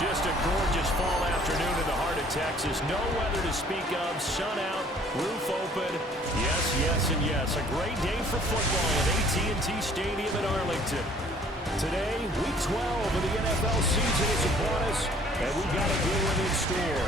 Just a gorgeous fall afternoon in the heart of Texas. No weather to speak of. Sun out, roof open. Yes, yes, and yes. A great day for football at AT&T Stadium in Arlington. Today, week 12 of the NFL season is upon us, and we've got a good one in store,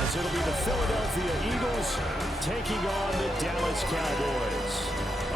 as it'll be the Philadelphia Eagles taking on the Dallas Cowboys.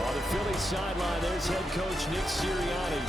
On the Philly sideline, there's head coach Nick Sirianni.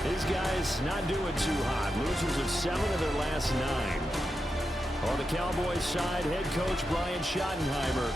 These guys not doing too hot. Losers of 7 of their last 9. On the Cowboys side, head coach Brian Schottenheimer.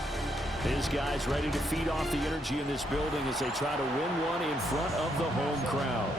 His guys ready to feed off the energy in this building as they try to win one in front of the home crowd.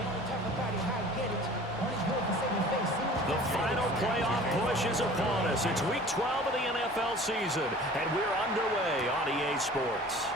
The final playoff push is upon us. It's week 12 of the NFL season, and we're underway on EA Sports.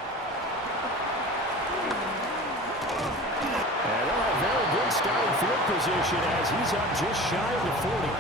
And they'll have very good starting field position as he's up just shy of the 40.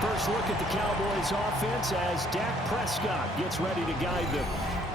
First look at the Cowboys offense as Dak Prescott gets ready to guide them.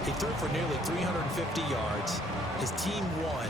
He threw for nearly 350 yards. His team won,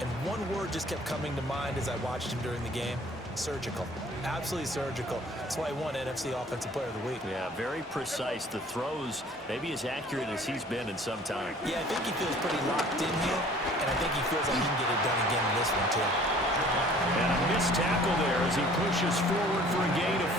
and one word just kept coming to mind as I watched him during the game: surgical. Absolutely surgical. That's why he won NFC Offensive Player of the Week. Yeah, very precise. The throws maybe as accurate as he's been in some time. Yeah, I think he feels pretty locked in here, and I think he feels like he can get it done again in this one, too. And a missed tackle there as he pushes forward for a gain of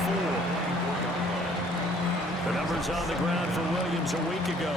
4. The numbers on the ground for Williams a week ago: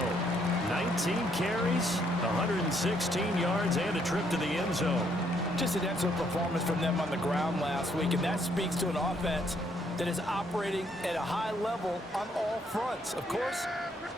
19 carries, 116 yards, and a trip to the end zone. Just an excellent performance from them on the ground last week, and that speaks to an offense that is operating at a high level on all fronts. Of course,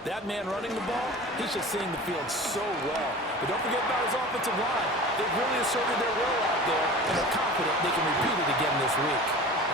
that man running the ball, he's just seeing the field so well. But don't forget about his offensive line. They've really asserted their will out there, and they're confident they can repeat it again this week.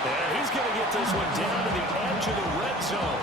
And he's going to get this one down to the edge of the red zone.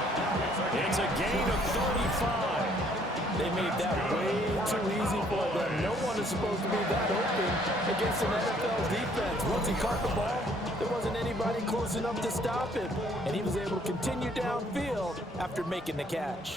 It's a gain of 35. They made that way too easy for them. No one is supposed to be that open against an NFL defense. Once he caught the ball, there wasn't anybody close enough to stop him, and he was able to continue downfield after making the catch.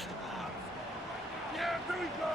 Yeah, there we go.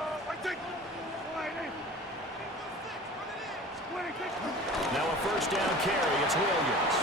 Now a first down carry. It's Williams.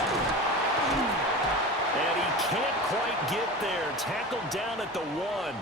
And he can't quite get there. Tackled down at the 1.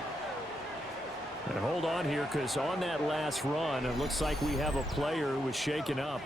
And hold on here, because on that last run, it looks like we have a player who was shaken up.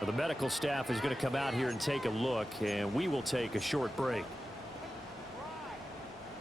The medical staff is going to come out here and take a look, and we will take a short break.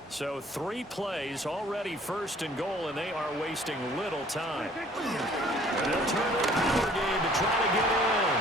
So 3 plays, already 1st and goal, and they are wasting little time. And they'll turn the power game to try to get in.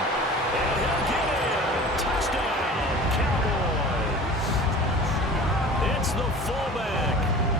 And he'll get in. Touchdown, Cowboys. It's the fullback.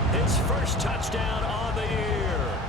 His first touchdown on the year.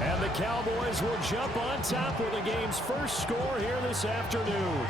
And the Cowboys will jump on top with the game's first score here this afternoon.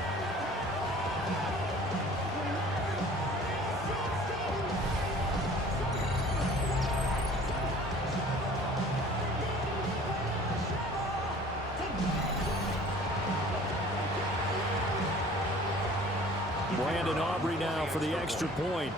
Brandon Aubrey now for the extra point.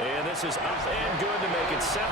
And this is up and good to make it 7-0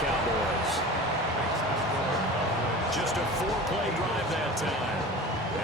Cowboys. Just a 4-play drive that time.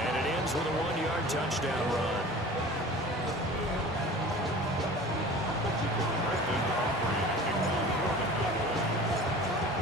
And it ends with a 1-yard touchdown run.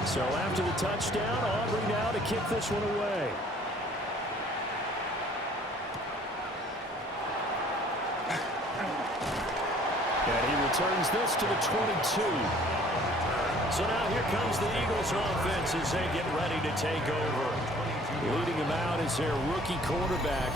So after the touchdown, Aubrey now to kick this one away. And he returns this to the 22. So now here comes the Eagles offense as they get ready to take over. Leading him out is their rookie quarterback,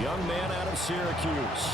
young man out of Syracuse.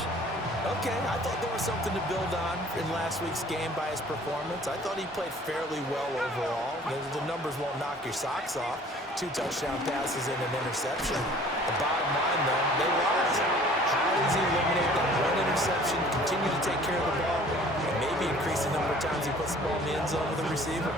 Okay, I thought there was something to build on in last week's game by his performance. I thought he played fairly well overall. The numbers won't knock your socks off. 2 touchdown passes and an interception. The bottom line, though, they lost. How does he eliminate that 1 interception, continue to take care of the ball, and maybe increase the number of times he puts the ball in the end zone with the receiver?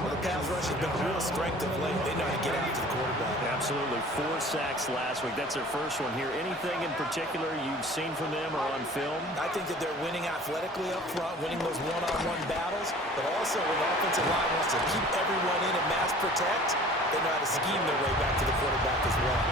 Well, the pass rush has been a real strength of late. They know how to get after the quarterback. Absolutely. 4 sacks last week. That's their first one here. Anything in particular you've seen from them or on film? I think that they're winning athletically up front, winning those one-on-one battles, but also when the offensive line wants to keep everyone in and mass protect, they know how to scheme their way back to the quarterback as well.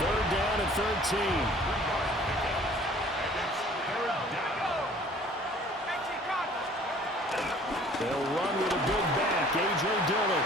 3rd down and 13. They'll run with a big back. A.J. Dillon.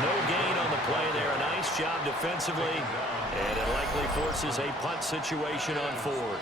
No gain on the play there. A nice job defensively. And it likely forces a punt situation on fourth.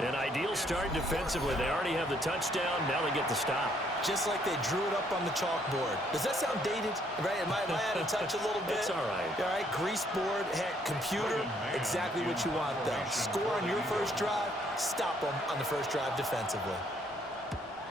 An ideal start defensively. They already have the touchdown. Now they get the stop. Just like they drew it up on the chalkboard. Does that sound dated? Right? Am I out of touch a little bit? It's all right. All right, grease board, heck, computer, exactly what you want, though. Score on your first drive, stop them on the first drive defensively.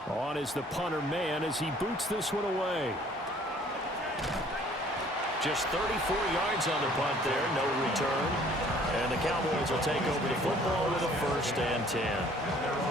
On is the punter man as he boots this one away. Just 34 yards on the punt there, no return. And the Cowboys will take over the football with a 1st and 10.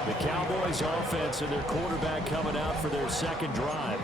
The Cowboys offense and their quarterback coming out for their second drive.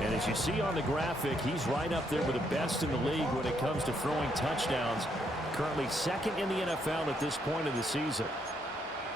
And as you see on the graphic, he's right up there with the best in the league when it comes to throwing touchdowns. Currently second in the NFL at this point of the season.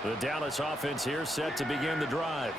The Dallas offense here set to begin the drive.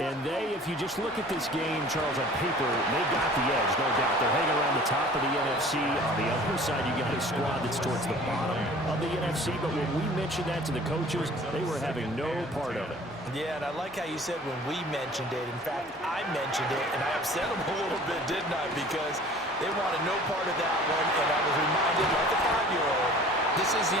And they, if you just look at this game, Charles, on paper, they've got the edge, no doubt. They're hanging around the top of the NFC. On the other side, you got a squad that's towards the bottom of the NFC. But when we mentioned that to the coaches, they were having no part of it. Yeah, and I like how you said when we mentioned it. In fact, I mentioned it, and I upset them a little bit, didn't I? Because they wanted no part of that one, and I was reminded, like a 5-year-old, this is the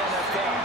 NFL.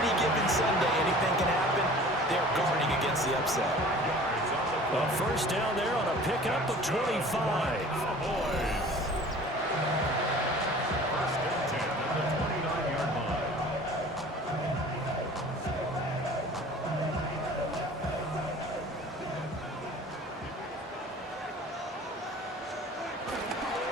Any given Sunday, anything can happen. They're guarding against the upset. A 1st down there on a pickup of 25.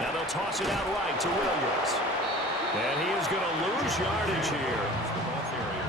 Now they'll toss it out right to Williams. And he is going to lose yardage here.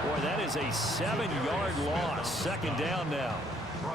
Boy, that is a 7-yard loss. 2nd down now.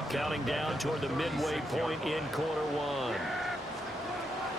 Counting down toward the midway point in quarter one.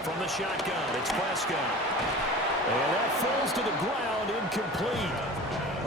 From the shotgun, it's Prescott. And that falls to the ground, incomplete.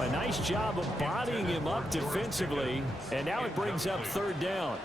A nice job of bodying him up defensively. And now it brings up 3rd down.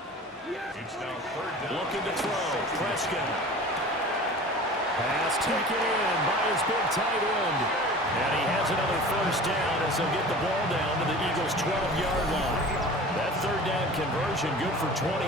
Looking to throw, Prescott. Pass taken in by his big tight end. And he has another 1st down as they'll get the ball down to the Eagles' 12-yard line. That 3rd down conversion good for 23.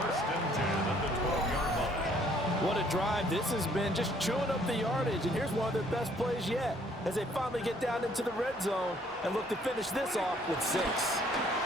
1st and 10 at the 12-yard line. What a drive this has been, just chewing up the yardage. And here's one of their best plays yet as they finally get down into the red zone and look to finish this off with 6.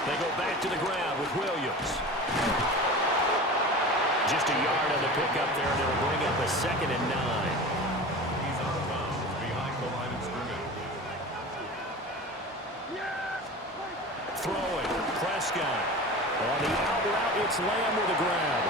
They go back to the ground with Williams. Just a yard on the pickup there, and it'll bring up a 2nd and 9. Throwing, Prescott. On the out route, it's Lamb with a grab.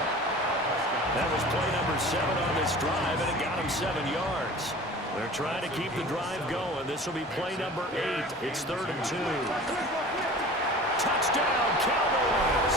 That was play number 7 on this drive, and it got him 7 yards. They're trying to keep the drive going. This will be play number 8. It's 3rd and 2. Touchdown, Cowboys!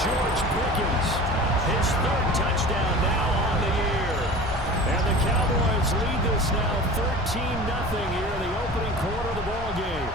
George Pickens, his 3rd touchdown now on the year. And the Cowboys lead this now 13-0 here in the opening quarter of the ball game.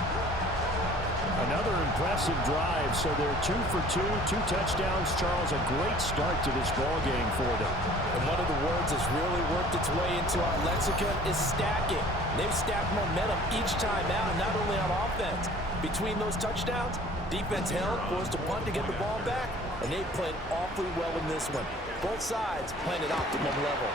Another impressive drive, so they're 2 for 2, 2 touchdowns. Charles, a great start to this ball game for them. And one of the words that's really worked its way into our lexicon is stacking. They've stacked momentum each time out, not only on offense. Between those touchdowns, defense held, forced a punt to get the ball back, and they played awfully well in this one. Both sides playing at optimum level.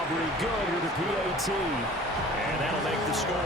Aubrey good with the PAT, and that'll make the score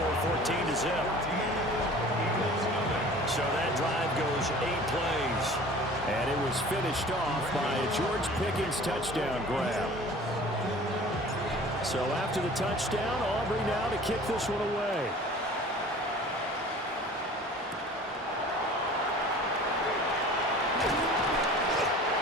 14-0. So that drive goes 8 plays. And it was finished off by a George Pickens touchdown grab. So after the touchdown, Aubrey now to kick this one away.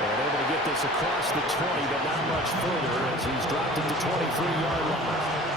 And able to get this across the 20, but not much further as he's dropped at the 23-yard line.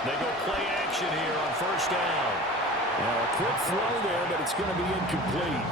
They go play action here on 1st down. Now a quick throw there, but it's going to be incomplete.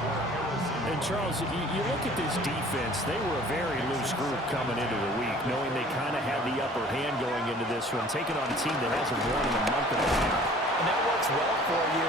And Charles, you look at this defense, they were a very loose group coming into the week, knowing they kind of had the upper hand going into this one, taking on a team that hasn't won in a month and a half. And that works well for you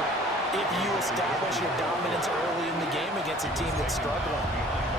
if you establish your dominance early in the against a team that's struggling.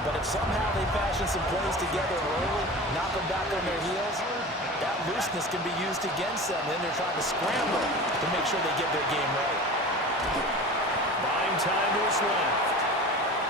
But if somehow they fashion some plays together early, knock them back on their heels, that looseness can be used against them. Then they're trying to scramble to make sure they get their game right. Buying time is left.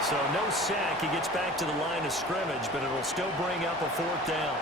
So no sack. He gets back to the line of scrimmage, but it'll still bring up a 4th down.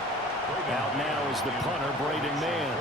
Out now is the punter, Braden Mann.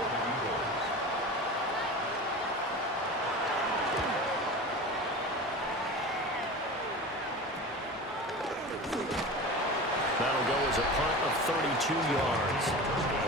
That'll go as a punt of 32 yards.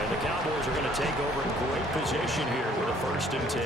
And the Cowboys are going to take over in great position here with a 1st and 10.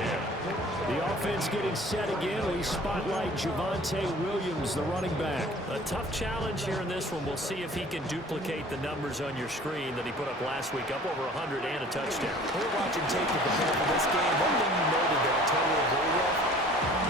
The offense getting set again. We spotlight Javonte Williams, the running back. A tough challenge here in this one. We'll see if he can duplicate the numbers on your screen that he put up last week, up over 100 and a touchdown. We're watching tape to prepare for this game. One thing you noted that I totally agree with,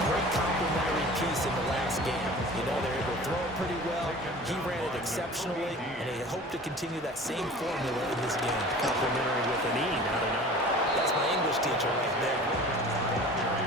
great complimentary piece in the last game. You know, they're able to throw it pretty well. He ran it exceptionally, and they hope to continue that same formula in this game. Complimentary with an E, not an I. That's my English teacher right there.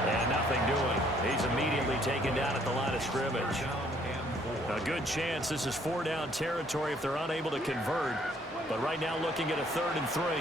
And nothing doing. He's immediately taken down at the line of scrimmage. A good chance this is 4-down territory if they're unable to convert. But right now looking at a 3rd and 3. Work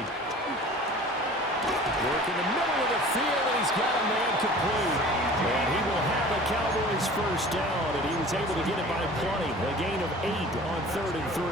in the middle of the field, and he's got a man complete. And he will have the Cowboys 1st down, and he was able to get it by plenty. A gain of 8 on 3rd and 3.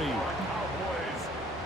Cowboys,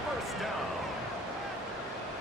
1st down.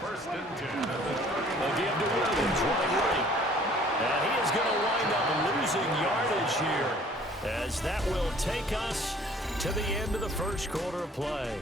1st and 10. They'll give to Williams, running right. And he is going to wind up losing yardage here, as that will take us to the end of the 1st quarter of play.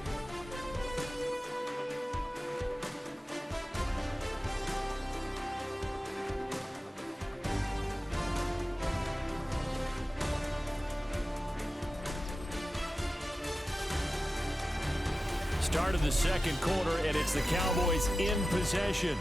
Start of the 2nd quarter, and it's the Cowboys in possession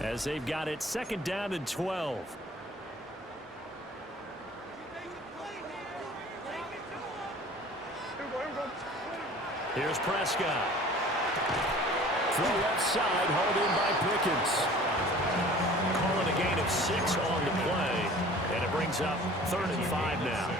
as they've got it 2nd down and 12. Here's Prescott. Throw left side, hauled in by Pickens. Calling a gain of 6 on the play, and it brings up 3rd and 5 now.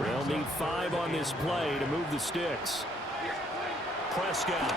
They'll need 5 on this play to move the sticks. Prescott.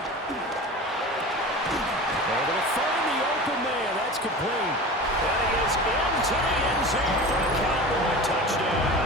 Able to find the open man. That's complete. And he is into the end zone for a Cowboy touchdown.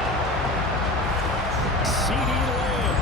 C.D. Lamb,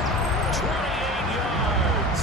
28 yards.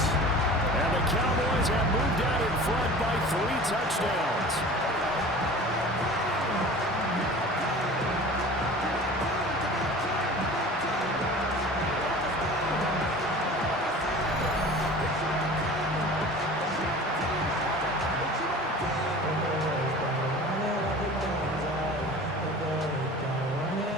And the Cowboys have moved out in front by 3 touchdowns.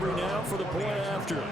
Now for the point after.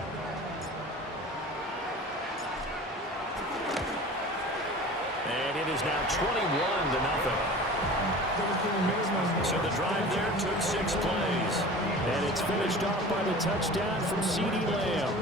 And it is now 21-0. So the drive there took 6 plays. And it's finished off by the touchdown from C.D. Lamb.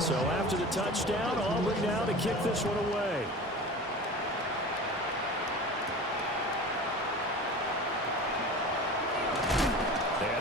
So after the touchdown, Aubrey now to kick this one away.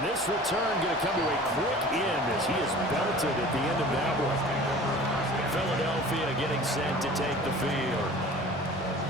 This return going to come to a quick end as he is belted at the end of that one. Philadelphia getting set to take the field.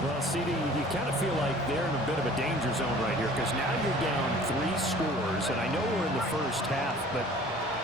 Well, CD, you kind of feel like they're in a bit of a danger zone right here because now you're down 3 scores, and I know we're in the first half, but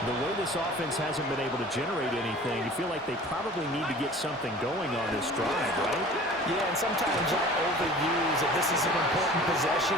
the way this offense hasn't been able to generate anything, you feel like they probably need to get something going on this drive, right? Yeah, and sometimes I overuse that this is an important possession.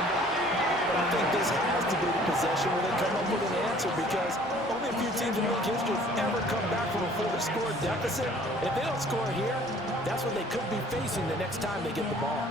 But I think this has to be the possession where they come up with an answer because only a few teams in league history have ever come back from a 4-score deficit. If they don't score here, that's what they could be facing the next time they get the ball.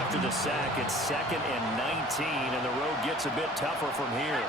After the sack, it's 2nd and 19, and the road gets a bit tougher from here.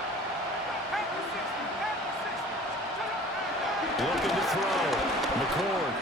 Looking to throw. McCord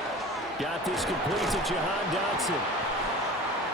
got this complete to Jahan Dotson.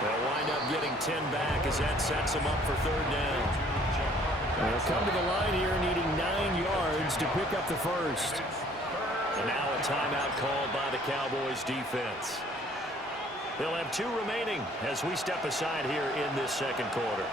They'll wind up getting 10 back as that sets them up for 3rd down. They'll come to the line here needing 9 yards to pick up the 1st. And now a timeout called by the Cowboys defense. They'll have 2 remaining as we step aside here in this second quarter.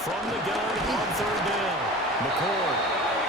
From the gun on 3rd down. McCord.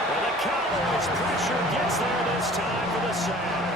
And the Cowboys pressure gets there this time for the sack.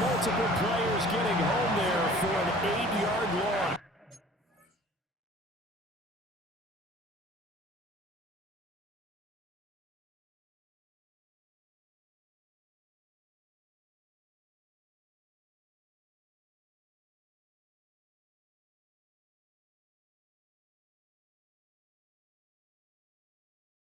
Multiple players getting home there for an 8-yard loss.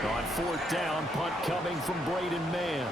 On 4th down, punt coming from Braden Mann.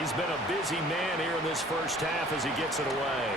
He's been a busy man here in this first half as he gets it away.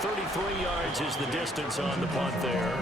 33 yards is the distance on the punt there.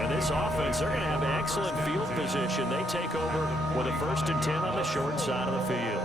And this offense, they're going to have excellent field position. They take over with a 1st and 10 on the short side of the field.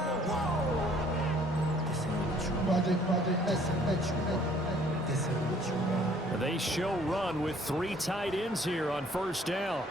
They show run with 3 tight ends here on 1st down.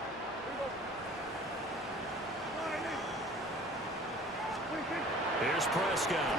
Here's Prescott.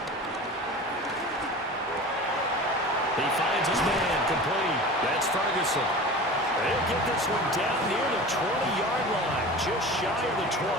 He finds his man complete. That's Ferguson. They'll get this one down near the 20-yard line, just shy of the 20.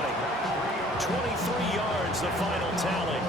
23 yards, the final tally.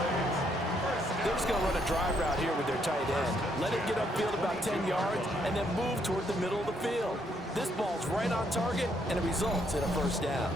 They're just going to run a drive route here with their tight end. Let it get upfield about 10 yards and then move toward the middle of the field. This ball's right on target, and it results in a 1st down.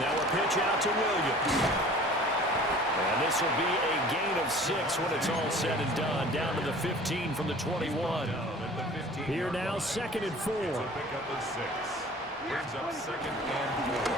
Now a pitch out to Williams. And this will be a gain of 6 when it's all said and done. Down to the 15 from the 21. Here now, 2nd and 4. Brings up 2nd and 4.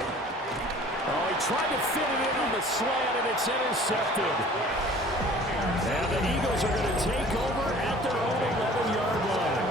Oh, he tried to fit it in on the slant, and it's intercepted. And the Eagles are going to take over at their own 11-yard line.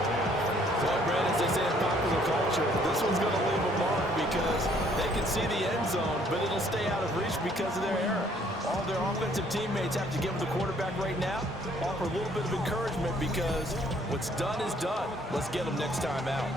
Well, Brad, as they say in popular culture, this one's going to leave a mark because they can see the end zone, but it'll stay out of reach because of their error. All their offensive teammates have to give the quarterback right now, offer a little bit of encouragement because what's done is done. Let's get them next time out.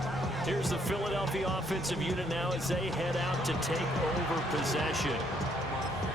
Here's the Philadelphia offensive unit now as they head out to take over possession.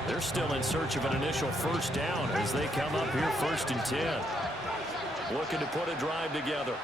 They're still in search of an initial 1st down as they come up here 1st and 10. Looking to put a drive together.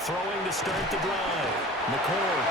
Throwing to start the drive. McCord.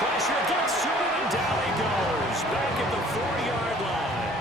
Pressure gets to him, and down he goes. Back at the 4-yard line.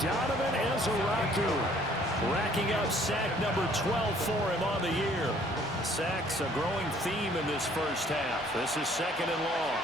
Donovan Ezeraku racking up sack number 12 for him on the year. Sacks a growing theme in this first half. This is 2nd and long.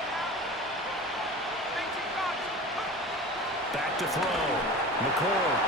Back to throw. McCord.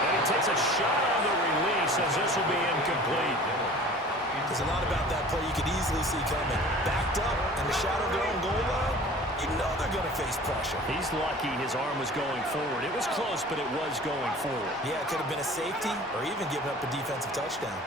And he takes a shot on the release as this will be incomplete. There's a lot about that play you could easily see coming. Backed up in the shadow of their own goal line, you know they're going to face pressure. He's lucky his arm was going forward. It was close, but it was going forward. Yeah, it could have been a safety or even giving up a defensive touchdown.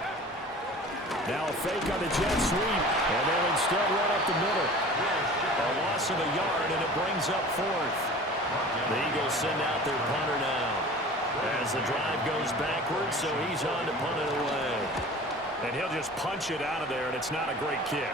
Now a fake on the jet sweep, and they'll instead run up the middle. A loss of a yard, and it brings up 4th. The Eagles send out their punter now. As the drive goes backwards, so he's on to punt it away. And he'll just punch it out of there, and it's not a great kick.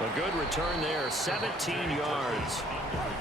A good return there, 17 yards.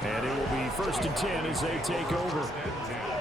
And it will be 1st and 10 as they take over.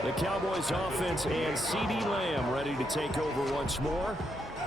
The Cowboys offense and CeeDee Lamb ready to take over once more.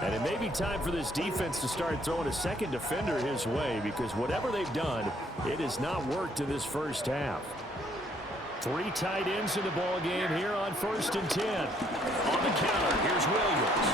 And it may be time for this defense to start throwing a second defender his way because whatever they've done, it has not worked in this first half. 3 tight ends in the ball game here on 1st and 10. On the counter, here's Williams.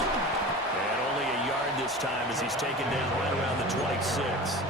And only a yard this time as he's taken down right around the 26.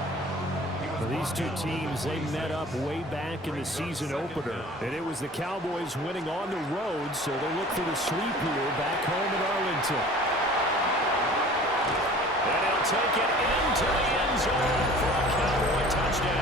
These two teams, they met up way back in the season opener. And it was the Cowboys winning on the road, so they look for the sweep here back home in Arlington. And he'll take it into the end zone for a Cowboy touchdown.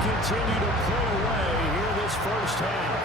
continue to pull away here this first half.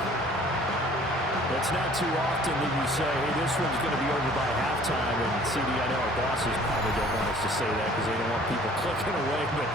It's not too often that you say, hey, this one's going to be over by halftime. And CD, I know our bosses probably don't want us to say that because they don't want people clicking away. But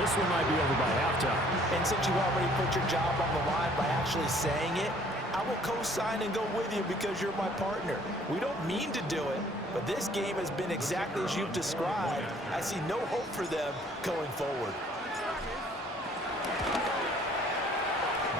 this one might be over by halftime. And since you already put your job on the line by actually saying it, I will co-sign and go with you because you're my partner. We don't mean to do it, but this game has been exactly as you've described. I see no hope for them going forward.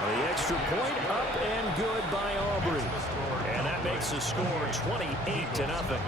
The extra point up and good by Aubrey. And that makes the score 28-0.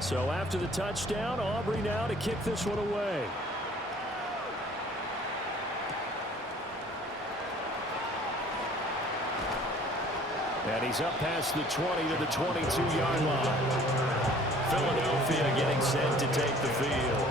So after the touchdown, Aubrey now to kick this one away. And he's up past the 20 to the 22-yard line. Philadelphia getting set to take the field.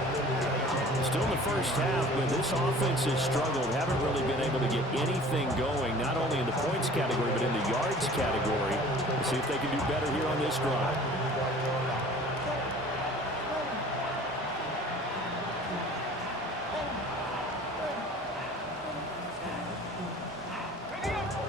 Still in the first half, but this offense has struggled. Haven't really been able to get anything going, not only in the points category, but in the yards category. We'll see if they can do better here on this drive.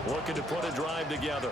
Looking to put a drive together.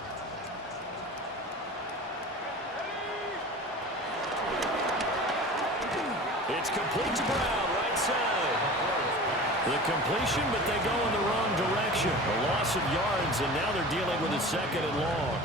It's complete to Brown, right side. The completion, but they go in the wrong direction. A loss of yards, and now they're dealing with a second and long.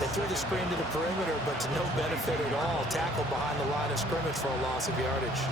They threw the screen to the perimeter, but to no benefit at all. Tackled behind the line of scrimmage for a loss of yardage.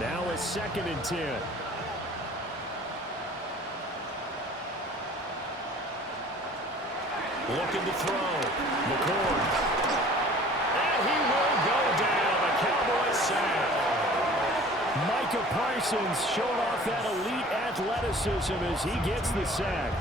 Now it's 2nd and 10. Looking to throw. McCord. And he will go down. A Cowboy sack. Micah Parsons showing off that elite athleticism as he gets the sack.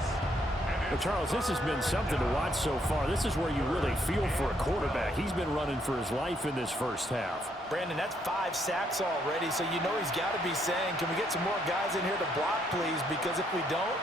Well, Charles, this has been something to watch so far. This is where you really feel for a quarterback. He's been running for his life in this first half. Brandon, that's 5 sacks already, so you know he's got to be saying, can we get some more guys in here to block, please? Because if we don't,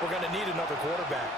we're going to need another quarterback.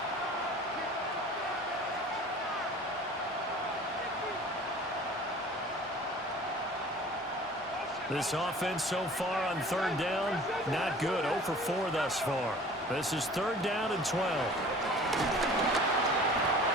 This offense so far on 3rd down, not good. 0 for 4 thus far. This is 3rd down and 12.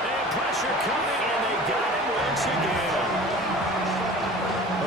And pressure coming, and they got him once again.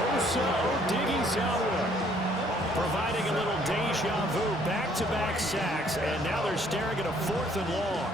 Osa Odighizuwa providing a little deja vu. Back-to-back sacks, and now they're staring at a 4th and long.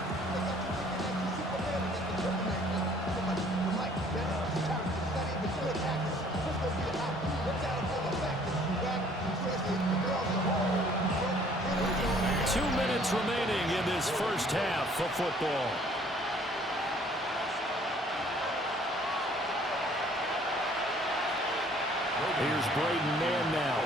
Remaining in this first half of football. Here's Braden Mann now,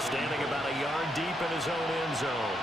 standing about a yard deep in his own end zone.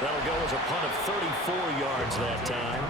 That'll go as a punt of 34 yards that time.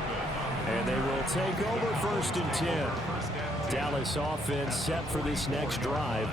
And they will take over 1st and 10. Dallas offense set for this next drive.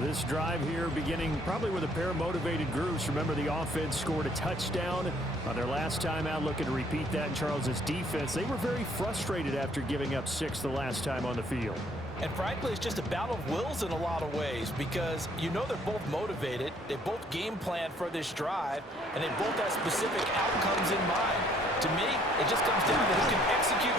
This drive here beginning probably with a pair of motivated groups. Remember, the offense scored a touchdown on their last time out. Looking to repeat that in Charles's defense. They were very frustrated after giving up 6 the last time on the field. And frankly, it's just a battle of wills in a lot of ways because you know they're both motivated. They both game plan for this drive, and they both have specific outcomes in mind. To me, it just comes down to who can execute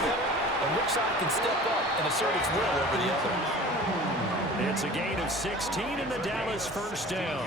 better and which side can step up and assert its will over the other. It's a gain of 16 in the Dallas first down.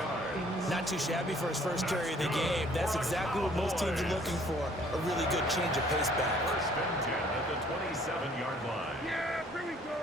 Not too shabby for his first carry of the game. That's exactly what most teams are looking for. A really good change of pace back. 1st and 10 at the 27-yard line. Yeah, here we go.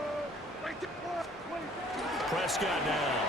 Prescott now.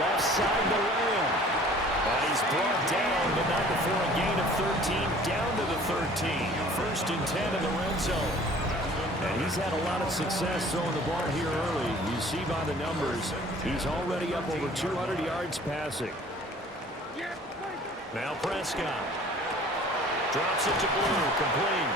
Left side to Lamb. And he's brought down, but not before a gain of 13, down to the 13. 1st and 10 in the red zone. And he's had a lot of success throwing the ball here early. You see by the numbers, he's already up over 200 yards passing. Now Prescott. Drops it to Blue, complete.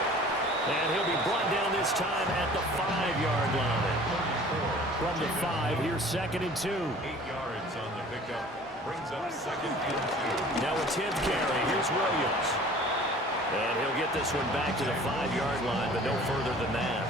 And he'll be brought down this time at the 5-yard line. From the 5, here's 2nd and 2. 8 yards on the pickup. Brings up 2nd and 2. Now a 10th carry. Here's Williams. And he'll get this one back to the 5-yard line, but no further than that.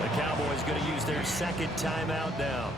The Cowboys going to use their 2nd timeout now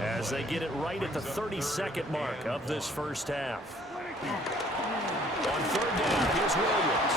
as they get it right at the 32nd mark of this first half. On 3rd down, here's Williams.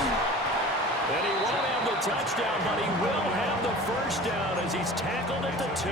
And he won't have the touchdown, but he will have the first down as he's tackled at the 2.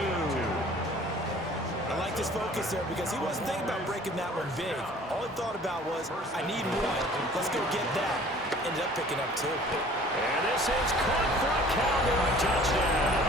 I liked his focus there because he wasn't thinking about breaking that one big. All he thought about was, I need 1. Let's go get that. Ended up picking up 2. And this is caught for a Cowboy touchdown.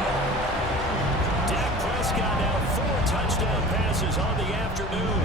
Dak Prescott now 4 touchdown passes on the afternoon.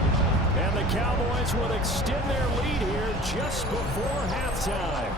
And the Cowboys will extend their lead here just before halftime.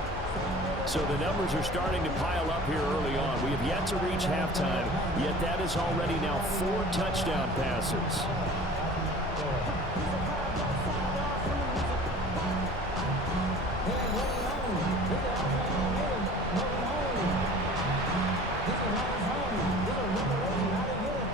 So the numbers are starting to pile up here early on. We have yet to reach halftime, yet that is already now 4 touchdown passes.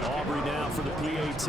Aubrey now for the PAT.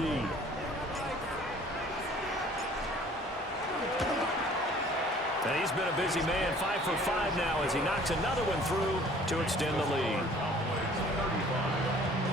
And he's been a busy man, 5 for 5 now as he knocks another one through to extend the lead.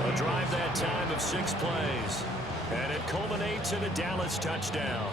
A drive that time of 6 plays. And it culminates in a Dallas touchdown.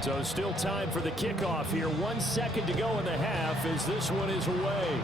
So still time for the kickoff here. 1 second to go in the half as this one is away.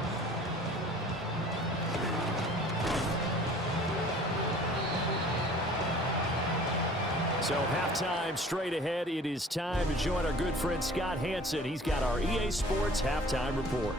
So halftime straight ahead. It is time to join our good friend Scott Hansen. He's got our EA Sports halftime report.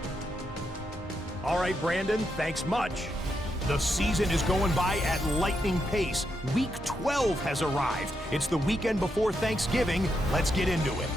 All right, Brandon, thanks much. The season is going by at lightning pace. Week 12 has arrived. It's the weekend before Thanksgiving. Let's get into it.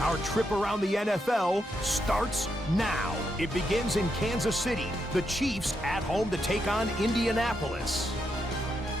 Our trip around the NFL starts now. It begins in Kansas City. The Chiefs at home to take on Indianapolis.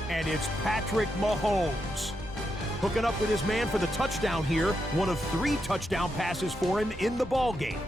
And it's Patrick Mahomes hooking up with his man for the touchdown here. One of 3 touchdown passes for him in the ballgame.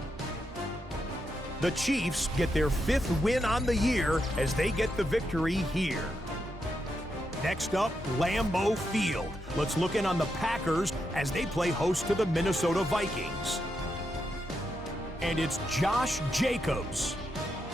The Chiefs get their 5th win on the year as they get the victory here. Next up, Lambeau Field. Let's look in on the Packers as they play host to the Minnesota Vikings. And it's Josh Jacobs.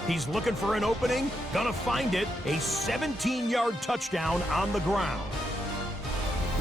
He's looking for an opening, gonna find it, a 17-yard touchdown on the ground.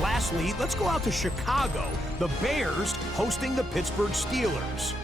Lastly, let's go out to Chicago. The Bears hosting the Pittsburgh Steelers.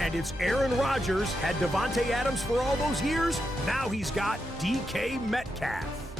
And it's Aaron Rodgers, had Devontae Adams for all those years. Now he's got DK Metcalf.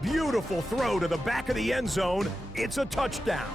Beautiful throw to the back of the end zone. It's a touchdown.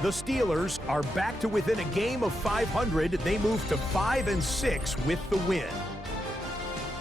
The Steelers are back to within a game of 500. They move to 5-6 with the win.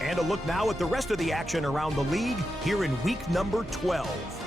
And a look now at the rest of the action around the league here in week number 12.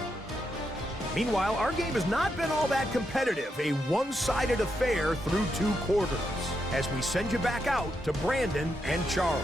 Meanwhile, our game has not been all that competitive, a one-sided affair through 2 quarters, as we send you back out to Brandon and Charles.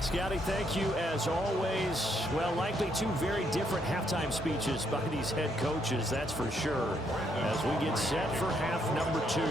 Scotty, thank you as always. Well, likely 2 very different halftime speeches by these head coaches, that's for sure, as we get set for half number 2.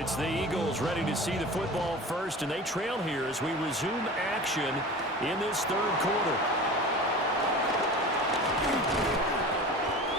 It's the Eagles ready to see the football first, and they trail here as we resume action in this 3rd quarter.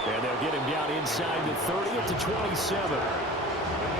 And they'll get him down inside the 30 at the 27.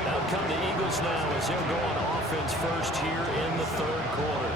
Out come the Eagles now as they'll go on offense first here in the 3rd quarter.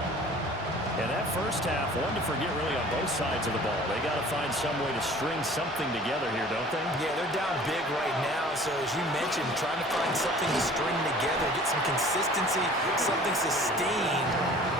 And that first half, one to forget really on both sides of the ball. They got to find some way to string something together here, don't they? Yeah, they're down big right now. So as you mentioned, trying to find something to string together, get some consistency, something sustained,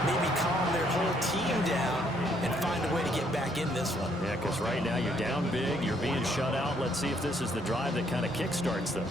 maybe calm their whole team down and find a way to get back in this one. Yeah, because right now you're down big, you're being shut out. Let's see if this is the drive that kind of kickstarts them.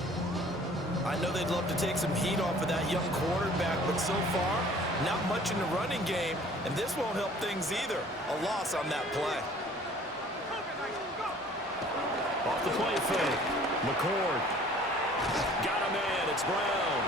I know they'd love to take some heat off of that young quarterback, but so far, not much in the running game, and this won't help things either. A loss on that play. the play fake. McCord. Got a man. It's Brown.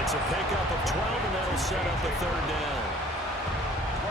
It's a pickup of 12, and that'll set up a third down.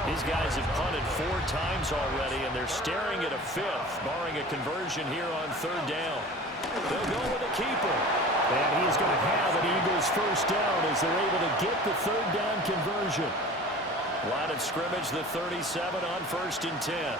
These guys have punted 4 times already, and they're staring at a 5th, barring a conversion here on third down. They'll go with a keeper. And he is going to have an Eagles first down as they're able to get the third down conversion. Line of scrimmage, the 37 on 1st and 10.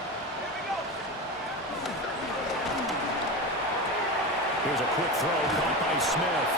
Here's a quick throw caught by Smith.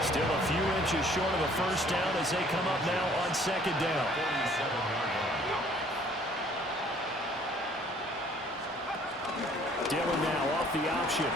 Still a few inches short of a first down as they come up now on 2nd down. Dillon now off the option.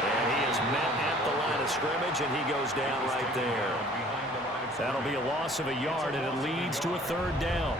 And he is met at the line of scrimmage, and he goes down right there. That'll be a loss of a yard, and it leads to a third down.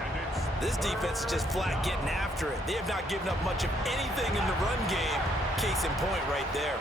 This defense is just flat getting after it. They have not given up much of anything in the run game. Case in point right there.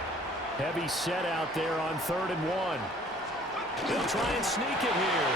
Heavy set out there on 3rd and 1. They'll try and sneak it here.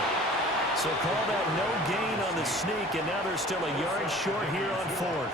So call that no gain on the sneak, and now they're still a yard short here on 4th.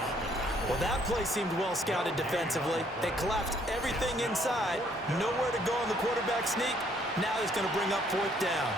Well, that play seemed well scouted defensively. They collapsed everything inside. Nowhere to go on the quarterback sneak. Now he's going to bring up 4th down.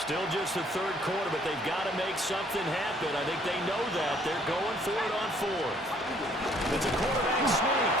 Still just the 3rd quarter, but they've got to make something happen. I think they know that. They're going for it on 4th. It's a quarterback sneak.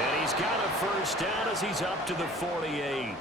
And he's got a first down as he's up to the 48.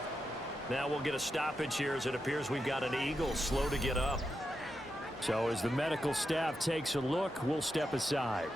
Now we'll get a stoppage here as it appears we've got an Eagle slow to get up. So as the medical staff takes a look, we'll step aside.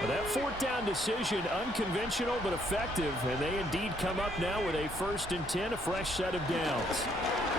Well, that 4th down decision, unconventional but effective, and they indeed come up now with a 1st and 10, a fresh set of downs.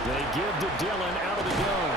They give to Dillon out of the gun,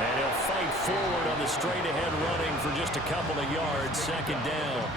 and he'll fight forward on the straight-ahead running for just a couple of yards, 2nd down.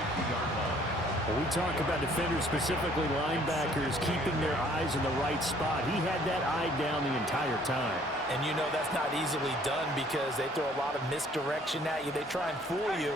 When we talk about defenders, specifically linebackers, keeping their eyes in the right spot, he had that eye down the entire time. And you know that's not easily done because they throw a lot of misdirection at you. They try and fool you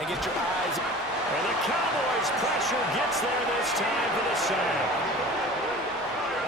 and get your eyes. And the Cowboys' pressure gets there this time for the sack.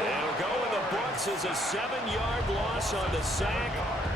It'll go in the books as a 7-yard loss on the sack,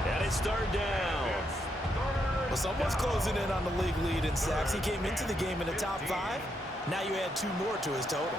and it's 3rd down. Well, someone's closing in on the league lead in sacks. He came into the game in the top 5. Now you add 2 more to his total.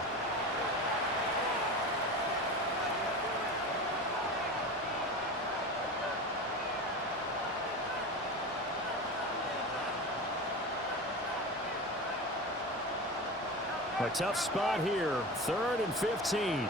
A tough spot here, 3rd and 15.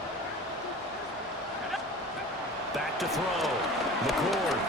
Back to throw. McCord.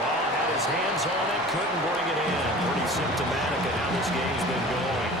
Well, had his hands on it, couldn't bring it in. Pretty symptomatic of how this game's been going.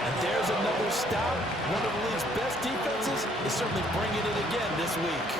And there's another stop. One of the league's best defenses is certainly bringing it again this week.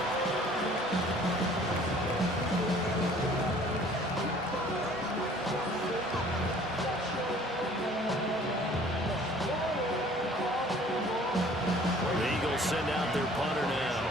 Send out their punter now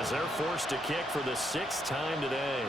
as they're forced to kick for the 6th time today.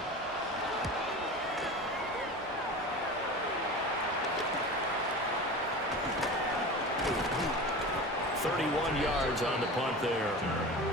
"31 yards on the punt there.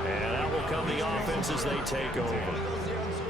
And out will come the offense as they take over.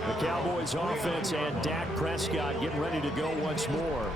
The Cowboys offense and Dak Prescott getting ready to go once more.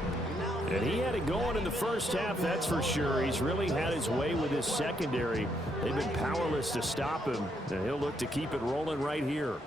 And he had it going in the first half, that's for sure. He's really had his way with his secondary. They've been powerless to stop him, and he'll look to keep it rolling right here.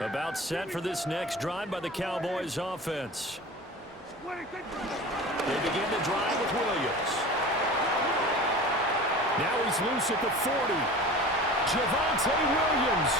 About set for this next drive by the Cowboys offense. They begin the drive with Williams. Now he's loose at the 40. Javonte Williams.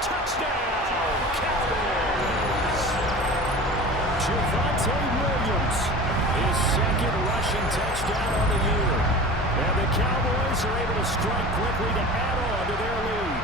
Touchdown, Cowboys. Javonte Williams, his 2nd rushing touchdown on the year. And the Cowboys are able to strike quickly to add on to their lead.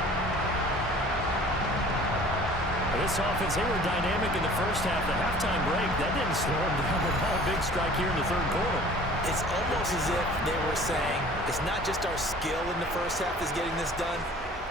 This offense, they were dynamic in the first half. The halftime break, that didn't slow them down at all. Big strike here in the 3rd quarter. It's almost as if they were saying, it's not just our skill in the first half that's getting this done,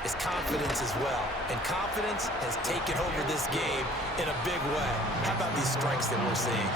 it's confidence as well. And confidence has taken over this game in a big way. How about these strikes that we're seeing?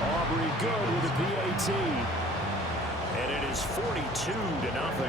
Aubrey good with a PAT. And it is 42-0.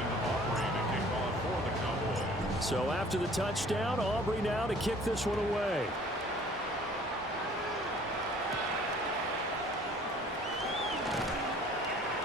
So after the touchdown, Aubrey now to kick this one away.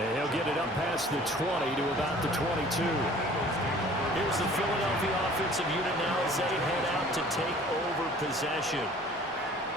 And he'll get it up past the 20 to about the 22. Here's the Philadelphia offensive unit now as they head out to take over possession.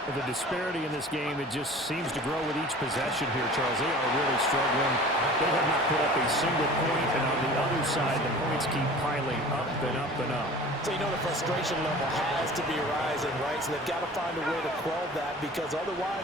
The disparity in this game, it just seems to grow with each possession here, Charles. They are really struggling. They have not put up a single point, and on the other side, the points keep piling up and up and up. So you know the frustration level has to be rising, right? So they've got to find a way to quell that, because otherwise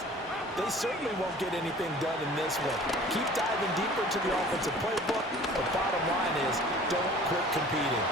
they certainly won't get anything done in this one. Keep diving deeper into the offensive playbook. The bottom line is don't quit competing.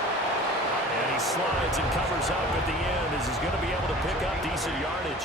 And he slides and covers up at the end as he's going to be able to pick up decent yardage.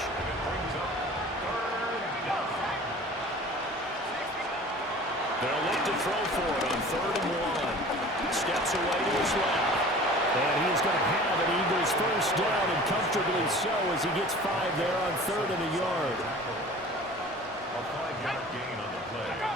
They'll look to throw for it on 3rd and 1. Steps away to his left. And he's going to have an Eagles first down, and comfortably so, as he gets 5 there on 3rd and a yard.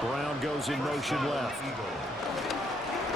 Brown goes in motion left.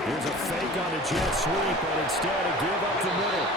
Here's a fake on a jet sweep, but instead a give up the middle.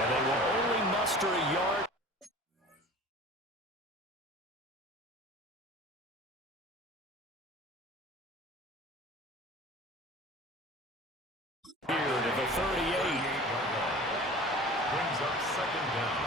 And they will only muster a yard. Here to the 38. Brings up 2nd down.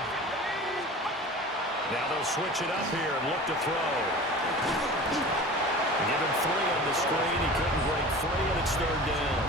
Now they'll switch it up here and look to throw. Give him 3 on the screen. He couldn't break free, and it's 3rd down.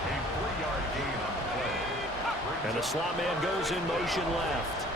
A 3-yard gain on the play. And the slot man goes in motion left.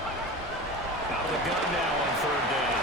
Out of the gun now on 3rd down.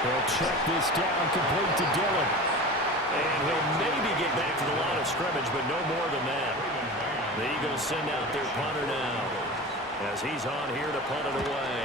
They'll check this down, complete to Dillon. And he'll maybe get back to the line of scrimmage, but no more than that. The Eagles send out their punter now, as he's on here to punt it away.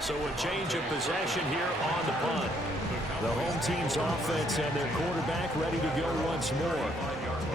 So a change of possession here on the punt. The home team's offense and their quarterback ready to go once more.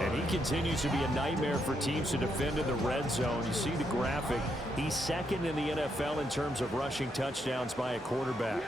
And he continues to be a nightmare for teams to defend in the red zone. You see the graphic. He's 2nd in the NFL in terms of rushing touchdowns by a quarterback.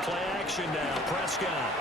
Play action now. Prescott.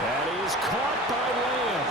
That is caught by Lamb.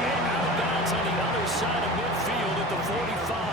And out of bounds on the other side of midfield at the 45.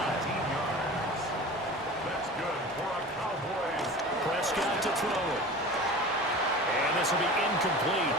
Prescott to throw it. And this will be incomplete.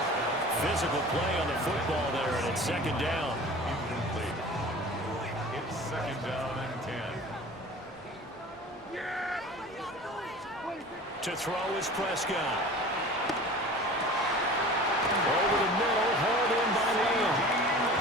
Physical play on the football there, and it's 2nd down. Incomplete. It's 2nd down and 10. To throw is Prescott. Over the middle, hauled in by Lamb.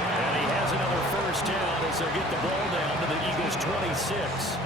And he has another first down as they'll get the ball down to the Eagles' 26.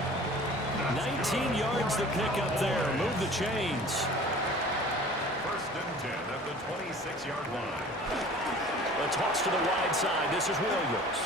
19 yards to pick up there. Move the chains. 1st and 10 at the 26-yard line. A toss to the wide side. This is Williams.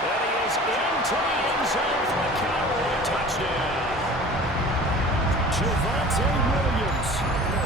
And he is into the end zone for a Cowboy touchdown. Javonte Williams,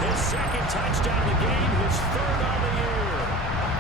his 2nd touchdown of the game, his 3rd on the year.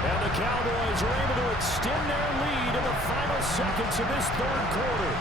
And the Cowboys are able to extend their lead in the final seconds of this 3rd quarter.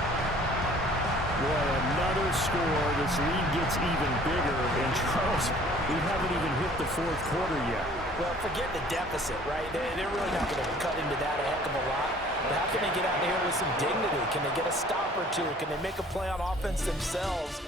Boy, another score. This lead gets even bigger. And Charles, we haven't even hit the 4th quarter yet. Well, forget the deficit, right? They're really not going to cut into that a heck of a lot. But how can they get out of here with some dignity? Can they get a stop or two? Can they make a play on offense themselves?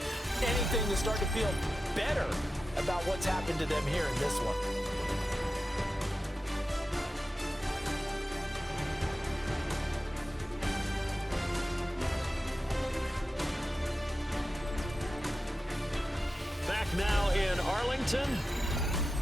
Anything to start to feel better about what's happened to them here in this one. Now in Arlington,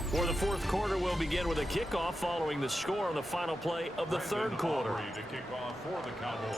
for the 4th quarter, we'll begin with a kickoff following the score on the final play of the 3rd quarter. To kick off for the Cowboys.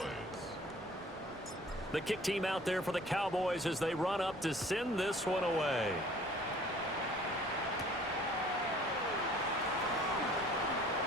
The kick team out there for the Cowboys as they run up to send this one away.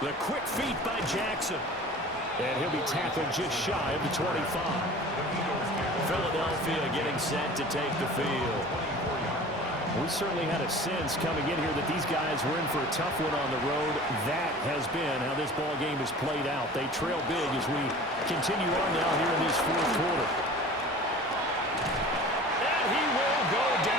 The quick feet by Jackson. And he'll be tackled just shy of the 25. Philadelphia getting set to take the field. We certainly had a sense coming in here that these guys were in for a tough one on the road. That has been how this ball game has played out. They trail big as we continue on now here in this 4th quarter.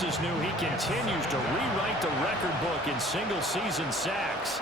this is new. He continues to rewrite the record book in single-season sacks.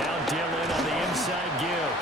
Now Dillon on the inside give.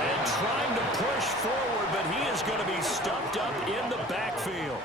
And trying to push forward, but he is going to be stuffed up in the backfield.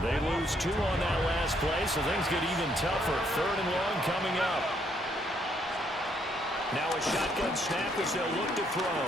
They lose 2 on that last play, so things get even tougher. 3rd and long coming up. Now a shotgun snap as they'll look to throw.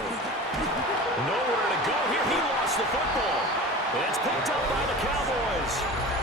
Nowhere to go here. He lost the football. And it's picked up by the Cowboys.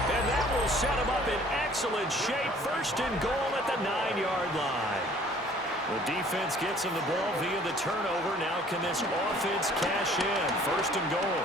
And that will set him up in excellent shape. 1st and goal at the 9-yard line. The defense gets him the ball via the turnover. Now can this offense cash in? 1st and goal.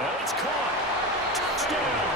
And it's caught. Touchdown.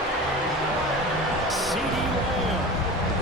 C.D. Lamb.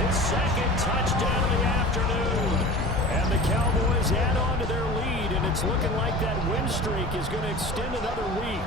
His 2nd touchdown of the afternoon. And the Cowboys add on to their lead, and it's looking like that win streak is going to extend another week.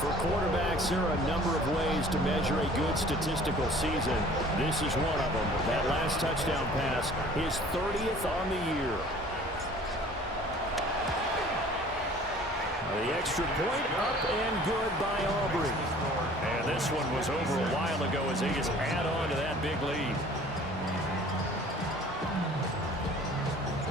For quarterbacks, there are a number of ways to measure a good statistical season. This is one of them. That last touchdown pass, his 30th on the year. The extra point up and good by Aubrey. And this one was over a while ago as they just add on to that big lead.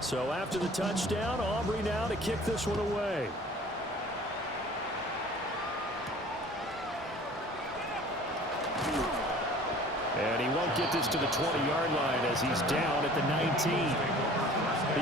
So after the touchdown, Aubrey now to kick this one away. And he won't get this to the 20-yard line as he's down at the 19.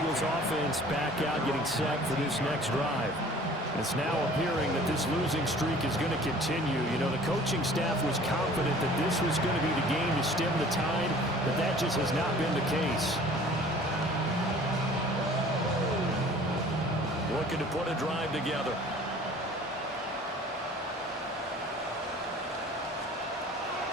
Eagles offense back out getting set for this next drive. It's now appearing that this losing streak is going to continue. You know, the coaching staff was confident that this was going to be the game to stem the tide, but that just has not been the case. Looking to put a drive together.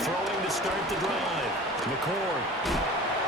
Throwing to start the drive. McCord.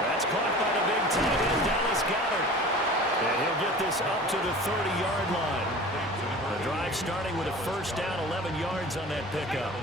That's caught by the big tight end, Dallas Goedert. And he'll get this up to the 30-yard line. The drive starting with a 1st down, 11 yards on that pickup.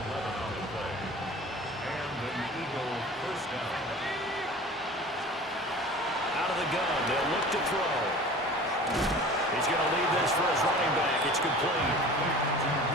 Out of the gun, they'll look to throw. He's going to lead this for his running back. It's complete.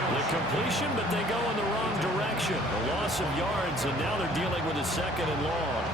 The completion, but they go in the wrong direction. A loss of yards, and now they're dealing with a 2nd and long.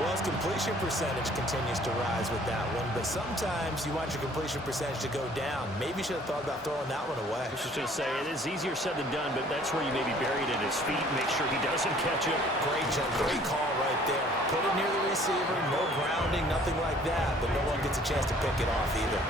Well, his completion percentage continues to rise with that one, but sometimes you want your completion percentage to go down. Maybe you should have thought about throwing that one away. I was just going to say, it is easier said than done, but that's where you maybe bury it at his feet, make sure he doesn't catch it. Great jump, great call right there. Put it near the receiver, no grounding, nothing like that, but no one gets a chance to pick it off either.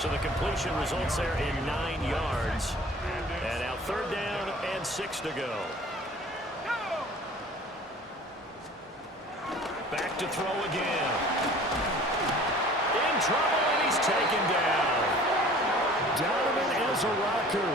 So the completion results there in 9 yards. And now 3rd down and 6 to go. Back to throw again. In trouble, and he's taken down. Donovan Ezeraku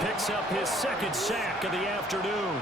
picks up his 2nd sack of the afternoon.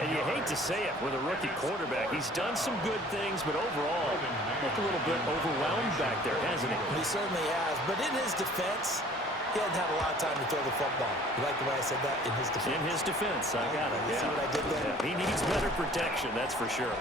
And you hate to say it with a rookie quarterback. He's done some good things, but overall, looked a little bit overwhelmed back there, hasn't he? He certainly has. But in his defense, he hadn't had a lot of time to throw the football. You like the way I said that? In his defense. In his defense, I got it. You see what I did there? Yeah, he needs better protection, that's for sure.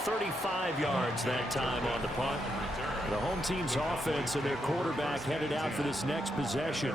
35 yards that time on the punt. The home team's offense and their quarterback headed out for this next possession.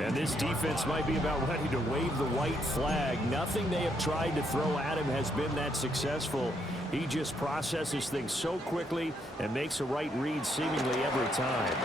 And this defense might be about ready to wave the white flag. Nothing they have tried to throw at him has been that successful. He just processes things so quickly and makes a right read seemingly every time.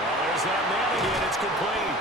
Well, there's that man again. It's complete.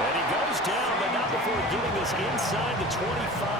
And he goes down, but not before getting this inside the 25.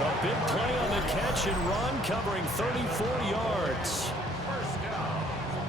A big play on the catch and run, covering 34 yards.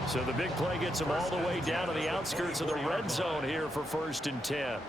So the big play gets him all the way down to the outskirts of the red zone here for 1st and 10.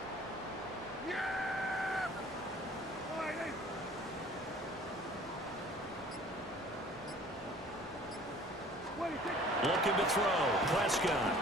Looking to throw. Prescott.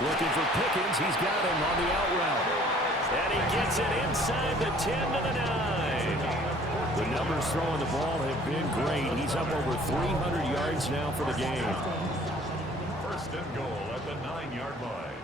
Looking for Pickens. He's got him on the out route. And he gets it inside the 10 to the 9. The numbers throwing the ball have been great. He's up over 300 yards now for the game. 1st and goal at the 9-yard line.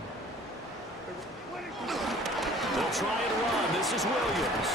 They'll try and run. This is Williams.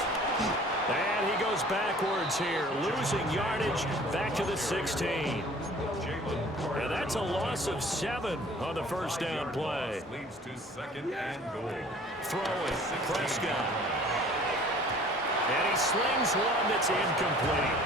And he goes backwards here, losing yardage back to the 16. And that's a loss of 7 on the first down play. Leads to 2nd and goal. Throwing, Prescott. And he slings one that's incomplete.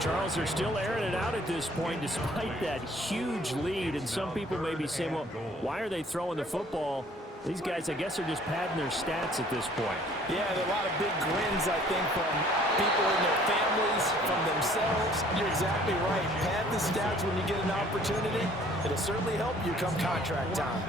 Charles, they're still airing it out at this point despite that huge lead. And some people may be saying, well, why are they throwing the football? These guys, I guess, are just padding their stats at this point. Yeah, there are a lot of big grins, I think, from people and their families, from themselves. You're exactly right. Pad the stats when you get an opportunity. It'll certainly help you come contract time.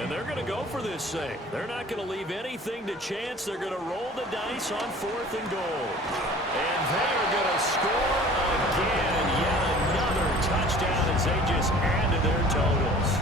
And they're going to go for this thing. They're not going to leave anything to chance. They're going to roll the dice on 4th and goal. And they're going to score again. Yet another touchdown as they just add to their totals.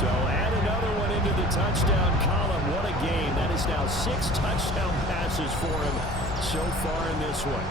So add another one into the touchdown column. What a game. That is now 6 touchdown passes for him so far in this one.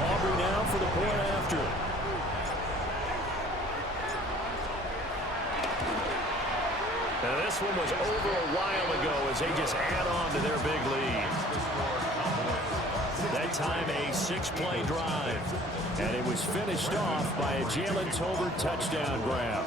Aubrey now for the point after. Now this one was over a while ago as they just add on to their big lead. That time a 6-play drive. And it was finished off by a Jalen Tolbert touchdown grab.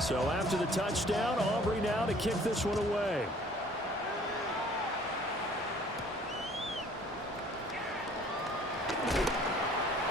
So after the touchdown, Aubrey now to kick this one away.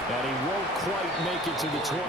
And he won't quite make it to the 25.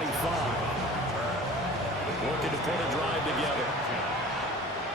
Looking to put a drive together.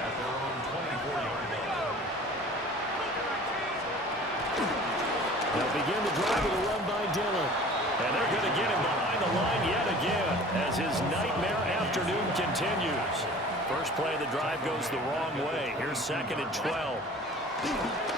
At their own 24-yard line. They'll begin the drive with a run by Dillon. And they're going to get him behind the line yet again as his nightmare afternoon continues. First play of the drive goes the wrong way. Here's 2nd and 12.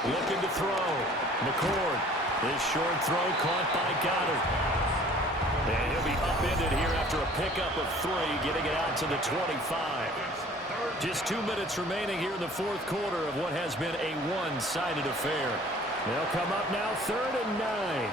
Looking to throw. McCord. This short throw caught by Goddard. And he'll be upended here after a pickup of 3, getting it out to the 25. Just 2 minutes remaining here in the 4th quarter of what has been a one-sided affair. They'll come up now 3rd and 9.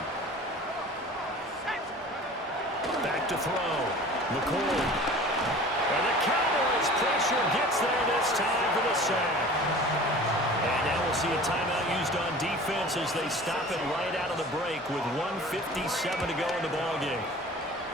Back to throw. McCord. And the Cowboys pressure gets there this time for the sack. And now we'll see a timeout used on defense as they stop it right out of the break with 1:57 to go in the ballgame.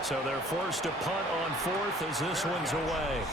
So they're forced to punt on 4th as this one's away.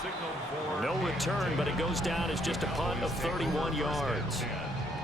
No return, but it goes down as just a punt of 31 yards.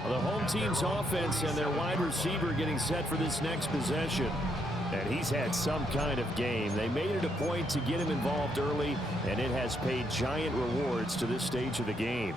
Well, the home team's offense and their wide receiver getting set for this next possession. And he's had some kind of game. They made it a point to get him involved early, and it has paid giant rewards to this stage of the game.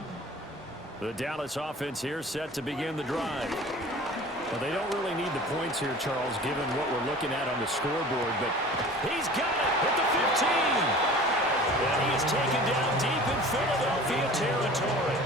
The Dallas offense here set to begin the drive. Well, they don't really need the points here, Charles, given what we're looking at on the scoreboard, but he's got it at the 15. And he is taken down deep in Philadelphia territory.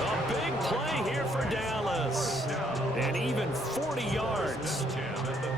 A big play here for Dallas. And even 40 yards.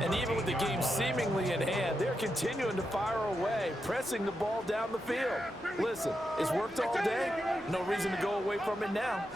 And even with the game seemingly in hand, they're continuing to fire away, pressing the ball down the field. Listen, it's worked all day. No reason to go away from it now.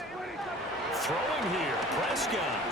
Throwing here, Prescott.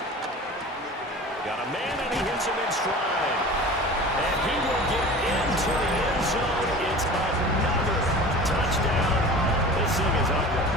Got a man and he hits him in stride. And he will get into the end zone. It's another touchdown. This thing is ugly.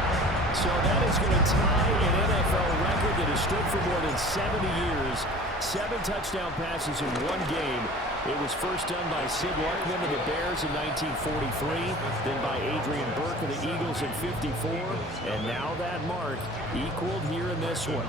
So that is going to tie an NFL record that has stood for more than 70 years. 7 touchdown passes in one game. It was first done by Sid Luckman of the Bears in 1943, then by Adrian Burke of the Eagles in 54, and now that mark equaled here in this one.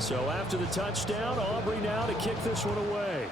So after the touchdown, Aubrey now to kick this one away.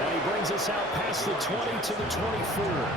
And he brings us out past the 20 to the 24.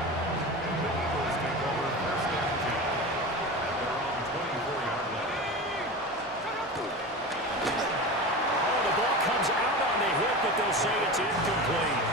They'll say it's incomplete.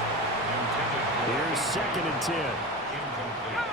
Here's 2nd and 10. Incomplete.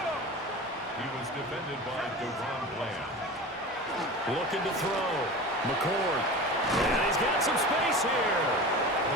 He was defended by DeRon Bland. Looking to throw. McCord. And he's got some space here.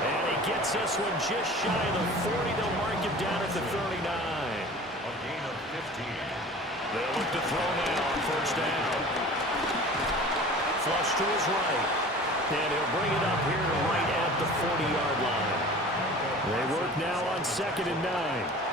And he gets this one just shy of the 40. They'll mark him down at the 39. A gain of 15. They'll look to throw now on first down. Flush to his right. And he'll bring it up here to right at the 40-yard line. They work now on 2nd and 9.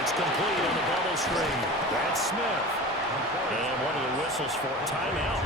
It's complete on the bubble screen. That's Smith. And one of the whistles for timeout.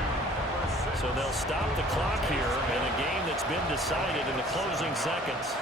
So they'll stop the clock here in a game that's been decided in the closing seconds.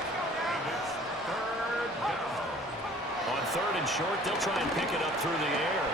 On 3rd and short, they'll try and pick it up through the air.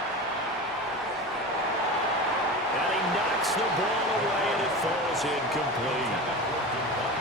And he knocks the ball away, and it falls incomplete.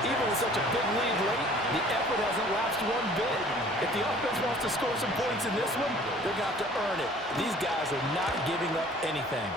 Even with such a big lead late, the effort hasn't lapsed one bit. If the offense wants to score some points in this one, they're going to have to earn it. These guys are not giving up anything.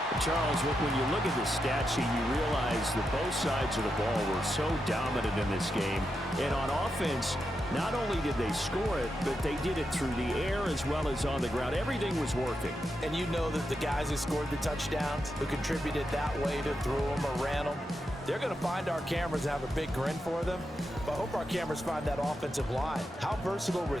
Charles, when you look at the stat sheet, you realize that both sides of the ball were so dominant in this game. And on offense, not only did they score it, but they did it through the air as well as on the ground. Everything was working. And you know that the guys who scored the touchdowns, who contributed that way to throw them or ran them, they're going to find our cameras and have a big grin for them. But I hope our cameras find that offensive line. How versatile were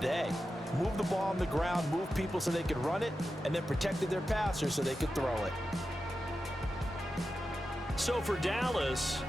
they? Move the ball on the ground, move people so they could run it, and then protected their passers so they could throw it. So for Dallas,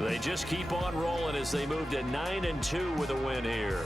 they just keep on rolling as they move to 9-2 with a win here.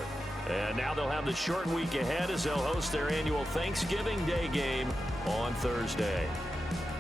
And now they'll have the short week ahead as they'll host their annual Thanksgiving Day game on Thursday.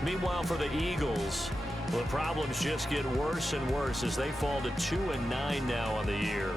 Meanwhile, for the Eagles, the problems just get worse and worse as they fall to 2-9 now on the year.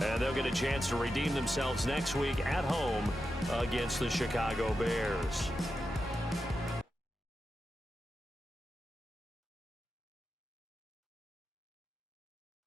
And they'll get a chance to redeem themselves next week at home against the Chicago Bears.